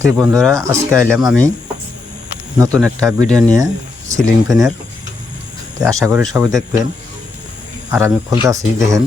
তো বন্ধুরা, আজকে আইলাম আমি নতুন একটা ভিডিও নিয়ে সিলিং ফ্যানের। তো আশা করি সবাই দেখবেন। আর আমি খুলতেছি, দেখেন।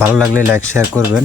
ভালো লাগলে লাইক শেয়ার করবেন,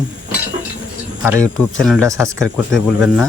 আর ইউটিউব চ্যানেলটা সাবস্ক্রাইব করতে ভুলবেন না।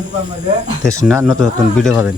না নতুন নতুন ভিডিও পাবেন।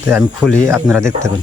তো আমি খুলি, আপনারা দেখতে থাকুন।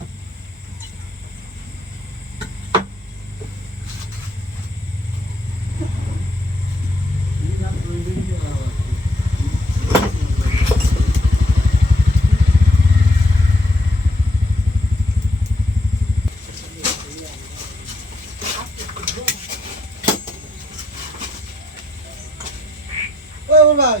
ভাই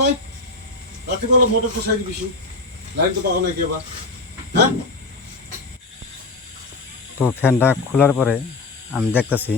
ভাই রাত্রিবেলা মোটর তো সাইড বেশি লাইন তো পাবো নাকি আবার, হ্যাঁ? তো ফ্যানটা খোলার পরে আমি দেখতেছি,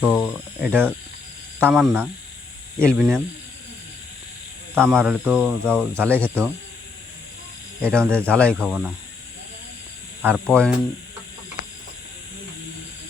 তো এটা তামার না, অ্যালুমিনিয়াম। তামার হলে তো যাও জ্বালাই খেত, এটা আমাদের জ্বালাই খাবো না। আর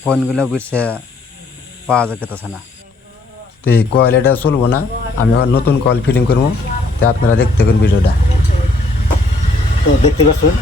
পয়েন্টগুলো বেশি পাওয়া যেতেছে না। তো এই কয়েল এটা চলবো না, আমি আবার নতুন কয়েল ফিটিং করবো। তো আপনারা দেখতে থাকুন ভিডিওটা। তো দেখতে পাচ্ছেন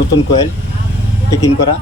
নতুন কয়েল ফিটিং করা।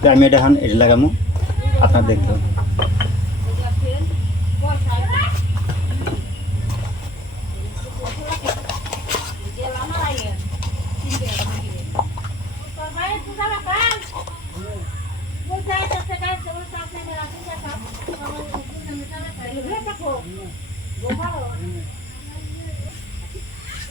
তো আমি এটা এখন এটা লাগাবো, আপনারা দেখতে পাবেন।